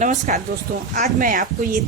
नमस्कार दोस्तों, आज मैं आपको ये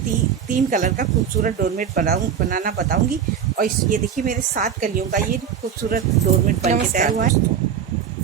तीन कलर का खूबसूरत डोरमेट बनाना बताऊंगी। और ये देखिए मेरे 7 कलियों का ये खूबसूरत डोरमेट बन के तैयार हुआ है।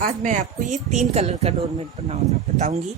आज मैं आपको ये 3 कलर का डोरमेट बनाना बताऊंगी।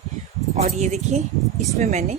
और ये देखिए इसमें मैंने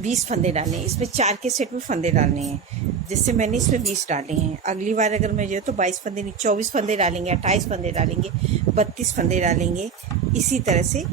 20 फंदे डाले हैं। इसमें 4 के सेट में फंदे डालने हैं, जिससे मैंने इसमें 20 डाले हैं। अगली बार अगर मैं जो तो 22 फंदे नहीं 24 फंदे डालेंगे, 28 फंदे डालेंगे, 32 फंदे डालेंगे। इसी तरह से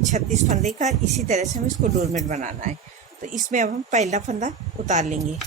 36 फंदे का इसी तरह से हमें इसको डोरमेट बनाना है। तो इसमें अब हम पहला फंदा उतार लेंगे,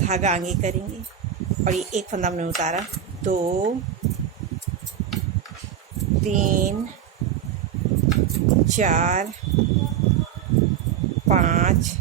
धागा आगे करेंगे और ये एक फंदा हमने उतारा, 2 3 4 5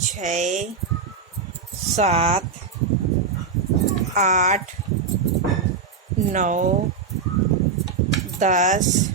6 7 8 9 10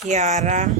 11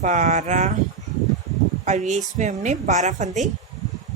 12 और ये इसमें हमने 12 फंदे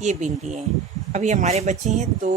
ये बीन लिए हैं। अभी हमारे बचे हैं 2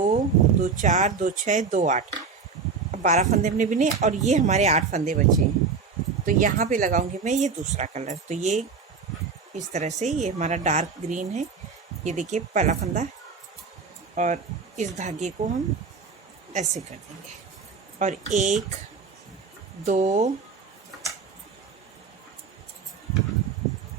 2 4 2 6 2 8। 12 फंदे हमने बीने और ये हमारे 8 फंदे बचे हैं। तो यहाँ पे लगाऊंगी मैं ये दूसरा कलर। तो ये इस तरह से ये हमारा डार्क ग्रीन है। ये देखिए पहला फंदा, और इस धागे को हम ऐसे कर देंगे और 1 2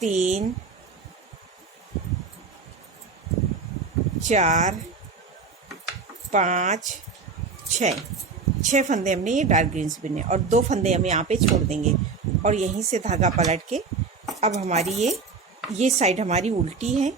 3 4 5 6 फंदे हमने ये डार्क ग्रीन से बिने और 2 फंदे हम यहाँ पे छोड़ देंगे। और यहीं से धागा पलट के अब हमारी ये साइड हमारी उल्टी है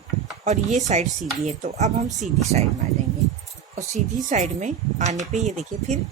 और ये साइड सीधी है। तो अब हम सीधी साइड में आ जाएंगे और सीधी साइड में आने पे ये देखिए फिर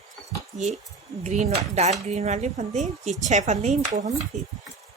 ये ग्रीन डार्क ग्रीन वाले फंदे, ये 6 फंदे, इनको हम फिर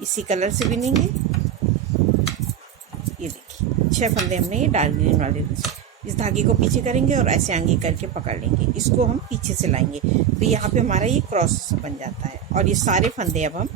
इसी कलर से बिनेंगे। ये देखिए 6 फंदे हमने ये डार्क ग्रीन वाले, इस धागे को पीछे करेंगे और ऐसे आगे करके पकड़ लेंगे, इसको हम पीछे से लाएंगे। तो यहाँ पे हमारा ये क्रॉस बन जाता है। और ये सारे फंदे अब हम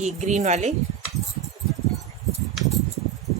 ये ग्रीन वाले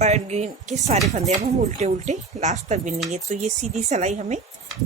पैड ग्रीन के सारे फंदे अब हम उल्टे उल्टे लास्ट तक बिन लेंगे। तो ये सीधी सिलाई हमें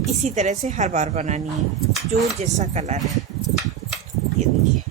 इसी तरह से हर बार बनानी है, जो जैसा कलर है। ये देखिए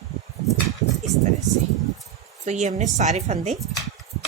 इस तरह से। तो ये हमने सारे फंदे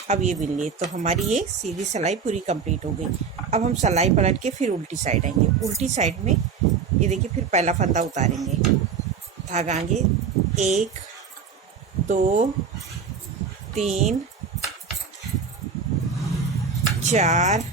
अब ये बिन लिए। तो हमारी ये सीधी सिलाई पूरी कंप्लीट हो गई। अब हम सिलाई पलट के फिर उल्टी साइड आएंगे। उल्टी साइड में ये देखिए फिर पहला फंदा उतारेंगे, धागा आगे 1 2 3 4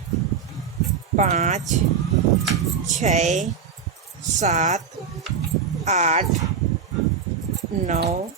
5 6 7 8 9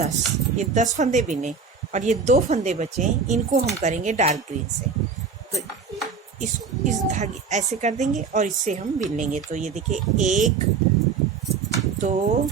10। ये 10 फंदे बिने और ये 2 फंदे बचे हैं, इनको हम करेंगे डार्क ग्रीन से। तो इस धागे ऐसे कर देंगे और इससे हम बिन लेंगे। तो ये देखिए 1 2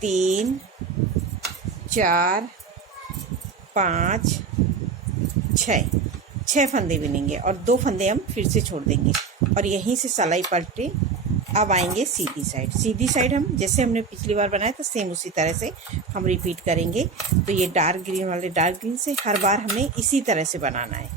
3 4 5 6 फंदे बिनेंगे और 2 फंदे हम फिर से छोड़ देंगे और यहीं से सिलाई पलटे अब आएंगे सीधी साइड। सीधी साइड हम जैसे हमने पिछली बार बनाया था सेम उसी तरह से हम रिपीट करेंगे। तो ये डार्क ग्रीन वाले डार्क ग्रीन से हर बार हमें इसी तरह से बनाना है।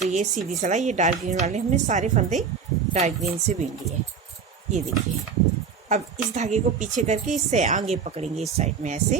तो ये सीधी सिलाई ये डार्क ग्रीन वाले हमने सारे फंदे डार्क ग्रीन से बिन लिए। ये देखिए अब इस धागे को पीछे करके इससे आगे पकड़ेंगे इस साइड में ऐसे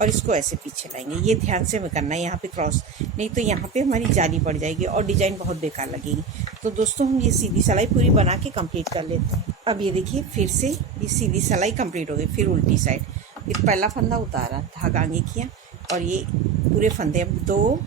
और इसको ऐसे पीछे लाएंगे। ये ध्यान से हमें करना है, यहाँ पे क्रॉस नहीं तो यहाँ पे हमारी जाली पड़ जाएगी और डिजाइन बहुत बेकार लगेगी। तो दोस्तों हम ये सीधी सिलाई पूरी बना के कंप्लीट कर लेते हैं। अब ये देखिए फिर से ये सीधी सिलाई कंप्लीट हो गई। फिर उल्टी साइड, फिर पहला फंदा उतारा, धागा आगे किया और ये पूरे फंदे अब 2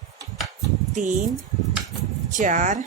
3 4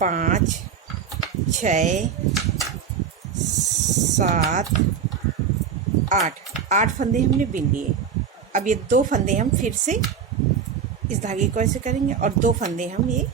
5 6 7 8 फंदे हमने बिन लिए। अब ये 2 फंदे हम फिर से इस धागे को ऐसे करेंगे और 2 फंदे हम ये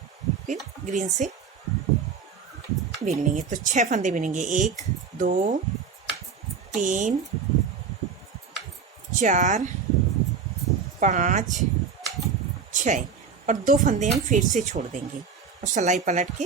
फिर ग्रीन से बिन लेंगे। तो 6 फंदे बिनेंगे, 1 2 3 4 5 6 और 2 फंदे हम फिर से छोड़ देंगे और सिलाई पलट के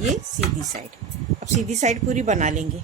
ये सीधी साइड। अब सीधी साइड पूरी बना लेंगे।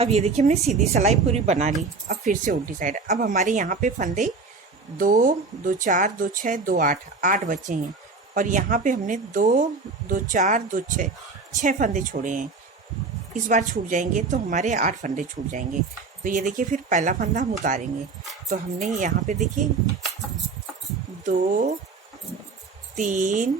अब ये देखिए हमने सीधी सिलाई पूरी बना ली। अब फिर से उल्टी साइड। अब हमारे यहाँ पे फंदे 2 2 4 2 6 2 8 बचे हैं और यहाँ पे हमने 2 2 4 2 6 फंदे छोड़े हैं। इस बार छूट जाएंगे तो हमारे 8 फंदे छूट जाएंगे। तो ये देखिए फिर पहला फंदा हम उतारेंगे। तो हमने यहाँ पे देखिए 2 3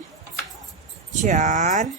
4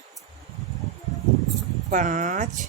5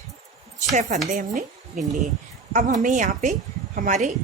6 फंदे हमने बिन लिए। अब हमें यहाँ पे हमारे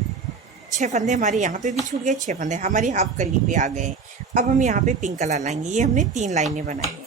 6 फंदे हमारे यहाँ पे भी छूट गए, 6 फंदे हमारी हाफ कली पे आ गए। अब हम यहाँ पे पिंक कलर लाएंगे। ये हमने 3 लाइनें बनाई हैं,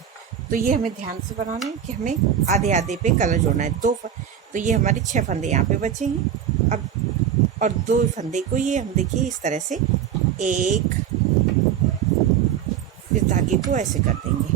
तो ये हमें ध्यान से बनाना है कि हमें आधे आधे पे कलर जोड़ना है। तो ये हमारे 6 फंदे यहाँ पे बचे हैं। अब और 2 फंदे को ये हम देखिए इस तरह से एक, फिर धागे को ऐसे कर देंगे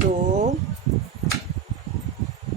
2,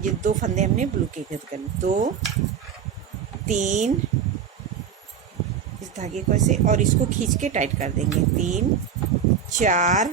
ये 2 फंदे हमने ब्लू के कर 2 3, इस धागे को ऐसे और इसको खींच के टाइट कर देंगे 3 4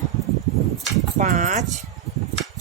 5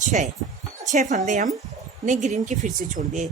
6 फंदे हमने ग्रीन के फिर से छोड़ दिए।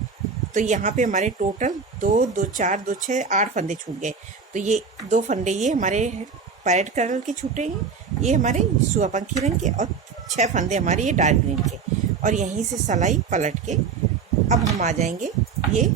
तो यहाँ पे हमारे टोटल 2 2 4 2 6 8 फंदे छूट गए। तो ये 2 फंदे ये हमारे पैरेट कलर के छूटे हैं, ये हमारे सुअपंखी रंग के, और 6 फंदे हमारे ये डार्क ग्रीन के। और यहीं से सलाई पलट के अब हम आ जाएंगे ये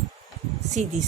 सीधी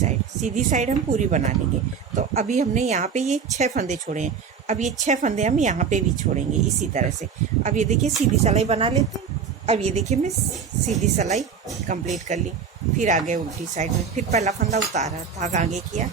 साइड हम पूरी बना लेंगे। तो अभी हमने यहाँ पे ये 6 फंदे छोड़े हैं, अब ये 6 फंदे हम यहाँ पे भी छोड़ेंगे इसी तरह से। अब ये देखिए सीधी सिलाई बना लेते हैं। अब ये देखिए हमने सीधी सिलाई कंप्लीट कर ली। फिर आगे उल्टी साइड में फिर पहला फंदा उतारा, धागा आगे किया,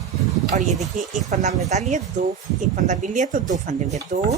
और ये देखिए एक फंदा हमने उतार लिया, एक फंदा बिन लिया, तो 2 फंदे हुए, 2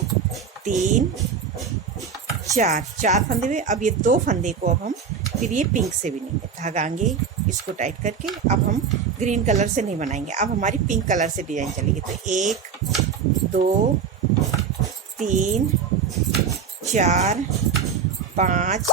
3 4 फंदे हुए। अब ये 2 फंदे को अब हम फिर ये पिंक से बिनेंगे, धागा आगे इसको टाइट करके। अब हम ग्रीन कलर से नहीं बनाएंगे, अब हमारी पिंक कलर से डिजाइन चलेगी। तो 1 2 3 4 5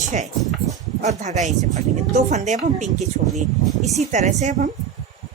6 और धागा यहीं से पकड़ेंगे। 2 फंदे अब हम पिंक के छोड़ दिए। इसी तरह से अब हम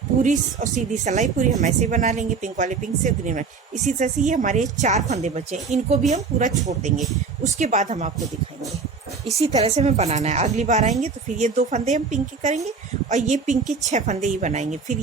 पूरी और सीधी सिलाई पूरी हम ऐसे बना लेंगे, पिंक वाले पिंक से ग्रीन वाले। इसी तरह से ये हमारे 4 फंदे बचे हैं, इनको भी हम पूरा छोड़ देंगे, उसके बाद हम आपको दिखाएंगे। इसी तरह से हमें बनाना है। अगली बार आएंगे तो फिर ये 2 फंदे हम पिंक के करेंगे और ये पिंक के 6 फंदे ही बनाएंगे। फिर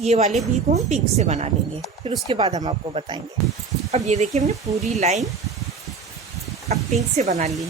ये वाले भी को हम पिंक से बना लेंगे, फिर उसके बाद हम आपको बताएंगे। अब ये देखिए हमने पूरी लाइन अब पिंक से बना ली।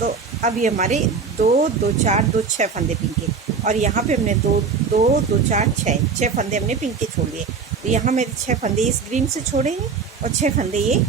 तो अब ये हमारे 2 2 4 2 6 फंदे पिंक के, और यहाँ पे हमने 2 2 2 4 6 फंदे हमने पिंक के छोड़ दिए। तो यहाँ मेरे 6 फंदे इस ग्रीन से छोड़े हैं और 6 फंदे ये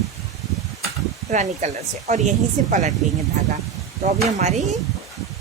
रानी कलर से, और यहीं से पलट लेंगे धागा। तो अभी हमारे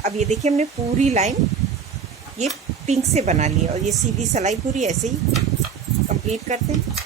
अब ये देखिए हमने पूरी लाइन ये पिंक से बना ली, और ये सीधी सिलाई पूरी ऐसे ही कंप्लीट करते हैं।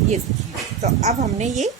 ये देखिए, तो अब हमने ये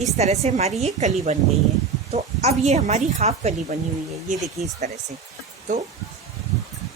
इस तरह से हमारी ये कली बन गई है। तो अब ये हमारी हाफ कली बनी हुई है, ये देखिए इस तरह से। तो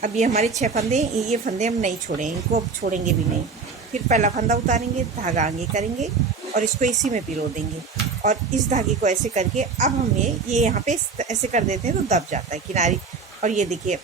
अब ये हमारे 6 फंदे, ये फंदे हम नहीं छोड़े, इनको अब छोड़ेंगे भी नहीं। फिर पहला फंदा उतारेंगे, धागा आगे करेंगे और इसको इसी में पिरो देंगे, और इस धागे को ऐसे करके अब हमें ये यहाँ पे ऐसे कर देते हैं तो दब जाता है किनारे। और ये देखिए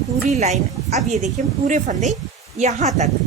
पूरी लाइन, अब ये देखिए पूरे फंदे यहाँ तक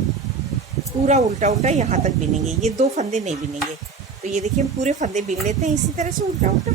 पूरा उल्टा उल्टा यहाँ तक बिनेंगे, ये 2 फंदे नहीं बिनेंगे। तो ये देखिए हम पूरे फंदे बिन लेते हैं इसी तरह से उल्टा उल्टा।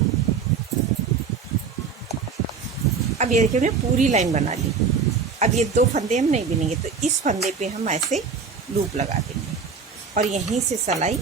अब ये देखिए हमने पूरी लाइन बना ली। अब ये 2 फंदे हम नहीं बिनेंगे, तो इस फंदे पे हम ऐसे लूप लगा देंगे और यहीं से सिलाई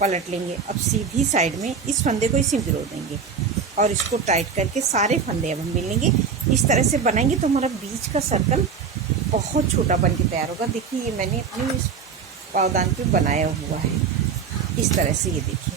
पलट लेंगे। अब सीधी साइड में इस फंदे को इसी में पिरो देंगे और इसको टाइट करके सारे फंदे अब हम बिन लेंगे। इस तरह से बनाएंगे तो हमारा बीच का सर्कल बहुत छोटा बन के तैयार होगा। देखिए ये मैंने अपनी इस पावदान पे बनाया हुआ है इस तरह से, ये देखिए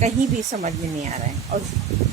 कहीं भी समझ में नहीं आ रहा है। और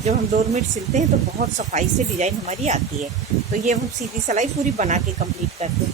जब हम डोरमेट सिलते हैं तो बहुत सफाई से डिजाइन हमारी आती है। तो ये हम सीधी सिलाई पूरी बना के कंप्लीट करते हैं।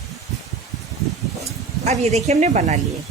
अब ये देखिए हमने बना लिए,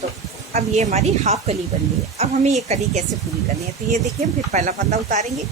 तो अब ये हमारी हाफ कली बन गई है। अब हमें ये कली कैसे पूरी करनी है, तो ये देखिए हम फिर पहला फंदा उतारेंगे,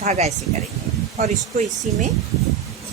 धागा ऐसे करेंगे और इसको इसी में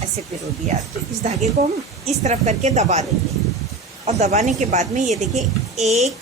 ऐसे पिरो दिया। तो इस धागे को हम इस तरफ करके दबा देंगे, और दबाने के बाद में ये देखिए 1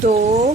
2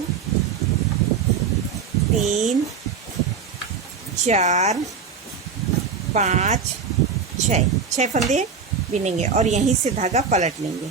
3 4 5 6 फंदे बिनेंगे और यहीं से धागा पलट लेंगे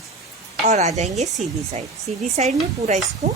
और आ जाएंगे सीधी साइड। सीधी साइड में पूरा इसको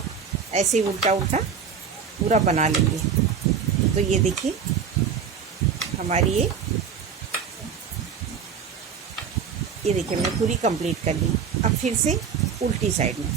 ऐसे उल्टा उल्टा पूरा बना लेंगे। तो ये देखिए हमारी ये देखिए हमने पूरी कंप्लीट कर ली। अब फिर से उल्टी साइड में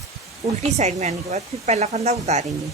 उल्टी साइड में आने के बाद फिर पहला फंदा उतारेंगे,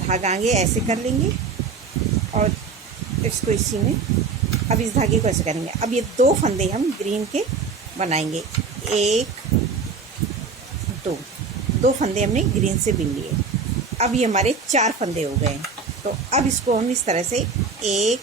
धागा आगे ऐसे कर लेंगे और इसको इसी में, अब इस धागे को ऐसे करेंगे। अब ये 2 फंदे हम ग्रीन के बनाएंगे, 1 2 फंदे हमने ग्रीन से बिन लिए। अब ये हमारे 4 फंदे हो गए। तो अब इसको हम इस तरह से 1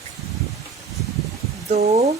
2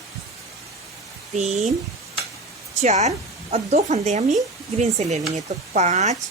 3 4 और 2 फंदे हम ये ग्रीन से ले लेंगे, तो 5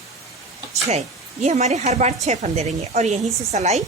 6, ये हमारे हर बार 6 फंदे रहेंगे और यहीं से सिलाई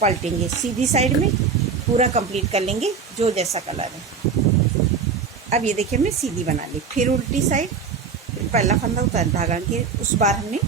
पलटेंगे, सीधी साइड में पूरा कंप्लीट कर लेंगे जो जैसा कलर है। अब ये देखिए हमने सीधी बना ली, फिर उल्टी साइड, फिर पहला फंदा उतार, धागा के उस बार हमने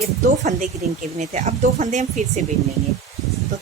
ये 2 फंदे ग्रीन के बिने थे, अब 2 फंदे हम फिर से बिन लेंगे, तो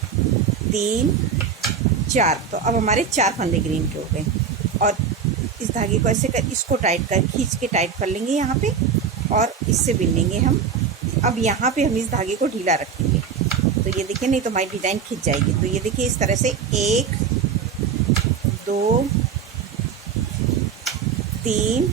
3 4, तो अब हमारे 4 फंदे ग्रीन के हो गए। और इस धागे को ऐसे कर, इसको टाइट कर, खींच के टाइट कर लेंगे यहाँ पे और इससे बिन लेंगे हम। अब यहाँ पे हम इस धागे को ढीला रखेंगे, तो ये देखिए, नहीं तो हमारी डिज़ाइन खिंच जाएगी। तो ये देखिए इस तरह से 1 2 3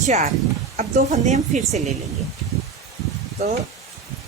4, अब 2 फंदे हम फिर से ले लेंगे, तो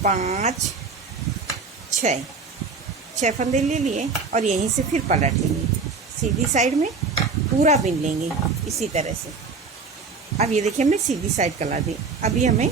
5 6 फंदे ले लिए और यहीं से फिर पलट लेंगे, सीधी साइड में पूरा बिन लेंगे इसी तरह से। अब ये देखिए हमने सीधी साइड कला दी। अभी हमें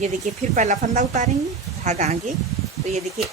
ये देखिए फिर पहला फंदा उतारेंगे, धागा आगे, तो ये देखिए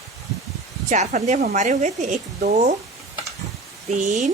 4 फंदे अब हमारे हो गए थे, 1 2 3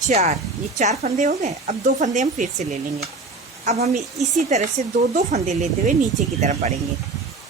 4, ये 4 फंदे हो गए। अब 2 फंदे हम फिर से ले लेंगे। अब हम इसी तरह से 2 फंदे लेते हुए नीचे की तरफ बढ़ेंगे,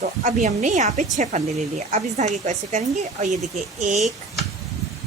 तो अभी हमने यहाँ पे 6 फंदे ले लिए। अब इस धागे को ऐसे करेंगे और ये देखिए 1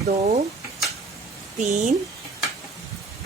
2 3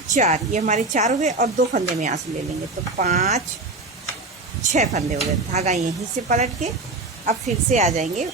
4, ये हमारे 4 हो गए और 2 फंदे में यहाँ से ले लेंगे, तो 5 6 फंदे हो गए। धागा यहीं से पलट के अब फिर से आ जाएंगे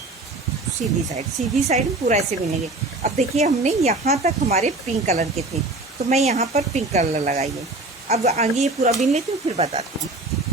सीधी साइड पूरा ऐसे मिलेंगे। अब देखिए हमने यहाँ तक हमारे पिंक कलर के थे, तो मैं यहाँ पर पिंक कलर लगाइए। अब आगे ये पूरा बिन लेती हूँ, फिर बताती हूँ।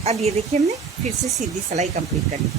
अब ये देखिए हमने फिर से सीधी सिलाई कंप्लीट कर ली।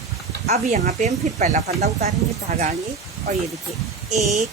अब यहाँ पे हम फिर पहला फंदा उतारेंगे, धागा आगे, और ये देखिए 1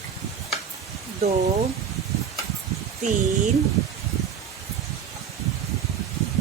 2 3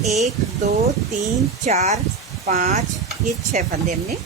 1 2 3 4 5, ये 6 फंदे हमने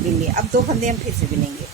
बिन लिए। अब 2 फंदे हम फिर से बिनेंगे,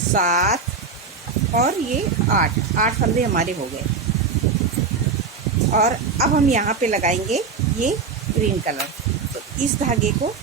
7 और ये 8 फंदे हमारे हो गए। और अब हम यहाँ पे लगाएंगे ये ग्रीन कलर, तो इस धागे को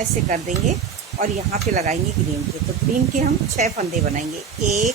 ऐसे कर देंगे और यहाँ पे लगाएंगे ग्रीन के, तो ग्रीन के हम 6 फंदे बनाएंगे, 1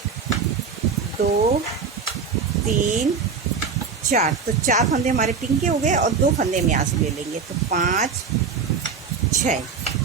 2 3 4, तो 4 फंदे हमारे पिंक के हो गए और 2 फंदे हम यहाँ से ले लेंगे, तो 5 6,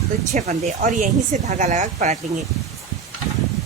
तो 6 फंदे और यहीं से धागा लगा के पलट लेंगे।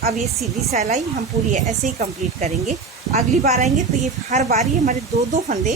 अब ये सीधी सिलाई हम पूरी ऐसे ही कंप्लीट करेंगे। अगली बार आएंगे तो ये हर बार ही हमारे 2 फंदे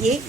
ये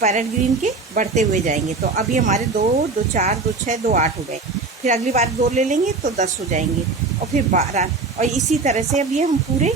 पैरेट ग्रीन के बढ़ते हुए जाएंगे। तो अभी हमारे 2 2 4 2 6 2 8 हो गए। फिर अगली बार 2 ले लेंगे तो 10 हो जाएंगे और फिर 12, और इसी तरह से अब ये हम पूरे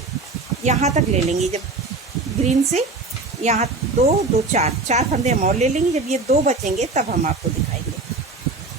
यहाँ तक ले लेंगे। जब ग्रीन से यहाँ 2 2 4 फंदे हम और ले लेंगे। जब ये 2 बचेंगे तब हम आपको दिखाएंगे,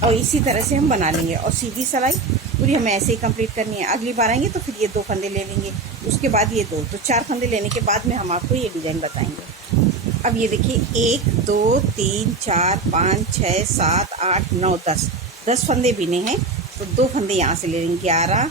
और इसी तरह से हम बना लेंगे। और सीधी सिलाई पूरी हमें ऐसे ही कंप्लीट करनी है। अगली बार आएंगे तो फिर ये 2 फंदे ले लेंगे, उसके बाद ये 2, तो 4 फंदे लेने के बाद में हम आपको ये डिज़ाइन बताएंगे। अब ये देखिए 1 2 3 4 5 6 7 8 9 10 फंदे बिने हैं, तो 2 फंदे यहाँ से ले लेंगे, 11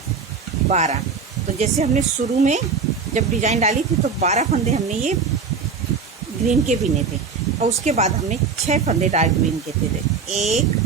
12। तो जैसे हमने शुरू में जब डिज़ाइन डाली थी तो 12 फंदे हमने ये ग्रीन के बिने थे, और उसके बाद हमने 6 फंदे डार्क ग्रीन के थे। 1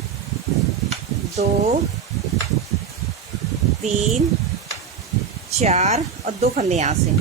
2 3 4 और 2 फंदे यहाँ से,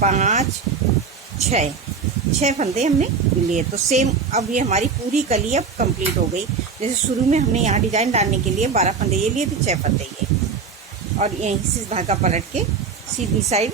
5 6 फंदे हमने लिए। तो सेम अब ये हमारी पूरी कली अब कंप्लीट हो गई। जैसे शुरू में हमने यहाँ डिज़ाइन डालने के लिए 12 फंदे ये लिए थे, 6 फंदे ये, और यहीं से धागा पलट के सीधी साइड।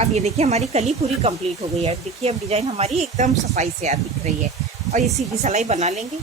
अब ये देखिए हमारी कली पूरी कंप्लीट हो गई है। देखिए अब डिज़ाइन हमारी एकदम सफाई से दिख रही है, और ये सीधी सिलाई बना लेंगे।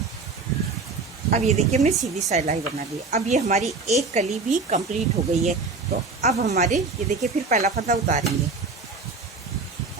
अब ये देखिए हमने सीधी सिलाई बना ली। अब ये हमारी एक कली भी कंप्लीट हो गई है। तो अब हमारे ये देखिए फिर पहला फंदा उतारेंगे,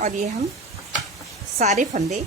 और ये हम सारे फंदे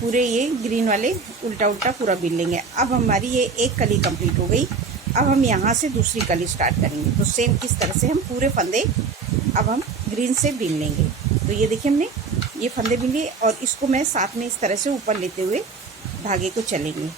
पूरे ये ग्रीन वाले उल्टा उल्टा पूरा बिन लेंगे। अब हमारी ये एक कली कंप्लीट हो गई। अब हम यहाँ से दूसरी कली स्टार्ट करेंगे। तो सेम किस तरह से हम पूरे फंदे अब हम ग्रीन से बिन लेंगे। तो ये देखिए हमने ये फंदे बिन लिए, और इसको मैं साथ में इस तरह से ऊपर लेते हुए धागे को चलेंगे।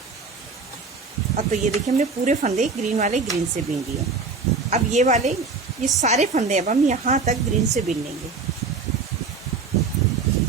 अब तो ये देखिए हमने पूरे फंदे ग्रीन वाले ग्रीन से बीन लिए। अब ये सारे फंदे अब हम यहाँ तक ग्रीन से बीन लेंगे।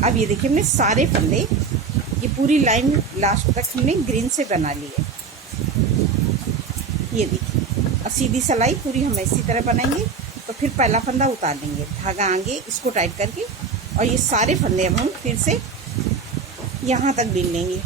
अब ये देखिए हमने सारे फंदे, ये पूरी लाइन लास्ट तक हमने ग्रीन से बना ली है। ये देखिए, और सीधी सिलाई पूरी हम इसी तरह बनाएंगे। तो फिर पहला फंदा उतार लेंगे, धागा आगे इसको टाइट करके, और ये सारे फंदे अब हम फिर से यहाँ तक बीन लेंगे।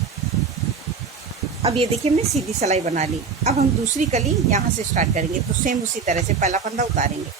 अब ये देखिए हमने सीधी सिलाई बना ली। अब हम दूसरी कली यहाँ से स्टार्ट करेंगे। तो सेम उसी तरह से पहला फंदा उतारेंगे,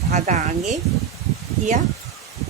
धागा आगे किया,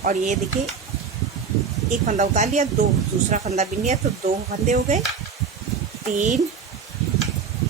और ये देखिए एक फंदा उतार लिया, दूसरा फंदा बीन लिया, तो 2 फंदे हो गए। 3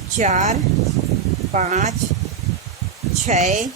4 5 6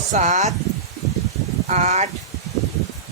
7 8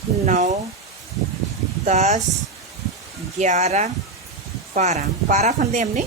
9 10 11 12 फंदे हमने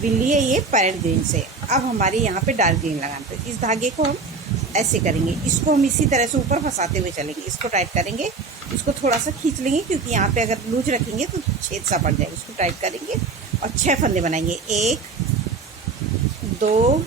बीन लिए ये पैरेट ग्रीन से। अब हमारे यहाँ पे डार्क ग्रीन लगाना, तो इस धागे को हम ऐसे करेंगे, इसको हम इसी तरह से ऊपर फंसाते हुए चलेंगे। इसको टाइट करेंगे, इसको थोड़ा सा खींच लेंगे, क्योंकि यहाँ पे अगर लूज रखेंगे तो छेद सा पड़ जाएगा। इसको टाइट करेंगे और 6 फंदे बनाएंगे। 1 2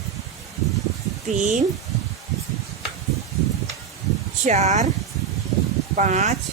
3 4 5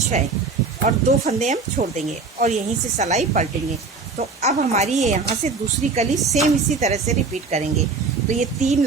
6 और 2 फंदे हम छोड़ देंगे और यहीं से सिलाई पलटेंगे। तो अब हमारी ये यहाँ से दूसरी कली सेम इसी तरह से रिपीट करेंगे। तो ये 3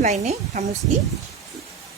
लाइनें हम उसकी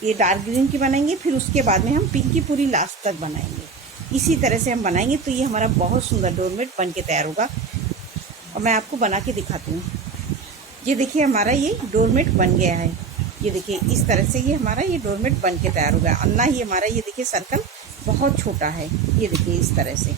ये डार्क ग्रीन की बनाएंगे, फिर उसके बाद में हम पिंक की पूरी लास्ट तक बनाएंगे। इसी तरह से हम बनाएंगे तो ये हमारा बहुत सुंदर डोरमेट बन के तैयार होगा। और मैं आपको बना के दिखाती हूँ। ये देखिए हमारा ये डोरमेट बन गया है। ये देखिए इस तरह से ये हमारा ये डोरमेट बन के तैयार हो गया। अन्ना ही हमारा ये देखिए सर्कल बहुत छोटा है। ये देखिए इस तरह से।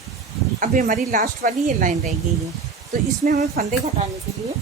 अब हमारी लास्ट वाली ये लाइन रह गई है, तो इसमें हमें फंदे घटाने के लिए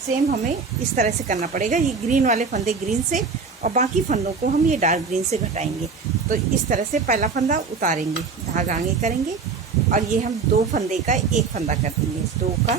सेम हमें इस तरह से करना पड़ेगा। ये ग्रीन वाले फंदे ग्रीन से और बाकी फंदों को हम ये डार्क ग्रीन से घटाएंगे। तो इस तरह से पहला फंदा उतारेंगे, धागा आगे करेंगे, और ये हम 2 फंदे का एक फंदा कर देंगे, 2 का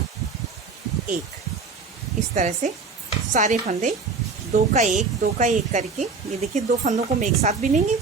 1। इस तरह से सारे फंदे 2 का 1 करके ये देखिए 2 फंदों को हम एक साथ बिनेंगे।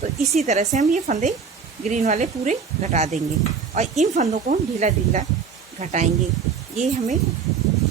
तो इसी तरह से हम ये फंदे ग्रीन वाले पूरे घटा देंगे और इन फंदों को हम ढीला ढीला घटाएंगे। ये हमें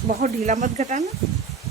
बहुत ढीला मत घटाना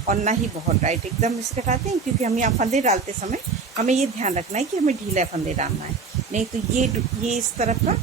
और ना ही बहुत टाइट एकदम इसे घटाते हैं, क्योंकि हम यहाँ फंदे डालते समय हमें ये ध्यान रखना है कि हमें ढीला फंदे डालना है, नहीं तो ये इस तरफ का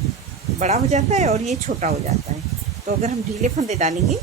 बड़ा हो जाता है और ये छोटा हो जाता है। तो अगर हम ढीले फंदे डालेंगे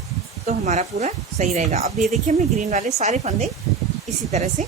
तो हमारा पूरा सही रहेगा। अब ये देखिए हमने ग्रीन वाले सारे फंदे इसी तरह से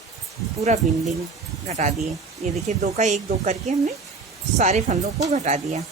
पूरा बीन लेंगे, घटा दिए। ये देखिए 2 का 1 करके हमने सारे फंदों को घटा दिया।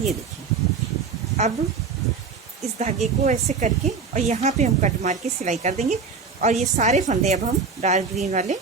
ये देखिए अब इस धागे को ऐसे करके और यहाँ पे हम कट मार के सिलाई कर देंगे। और ये सारे फंदे अब हम डार्क ग्रीन वाले,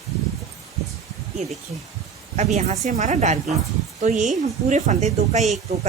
ये देखिए अब यहाँ से हमारा डार्क ग्रीन, तो ये हम पूरे फंदे 2 का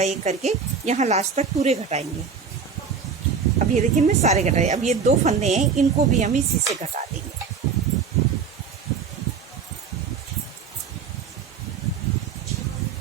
1 करके यहाँ लास्ट तक पूरे घटाएंगे। अब ये देखिए मैं सारे घटाए। अब ये 2 फंदे हैं, इनको भी हम इसी से घटा देंगे।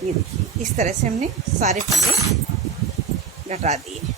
ये देखिए इस तरह से हमने सारे फंदे घटा दिए।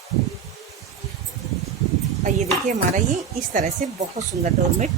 और ये देखिए हमारा ये इस तरह से बहुत सुंदर डोरमेट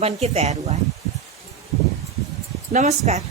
बन के तैयार हुआ है। नमस्कार।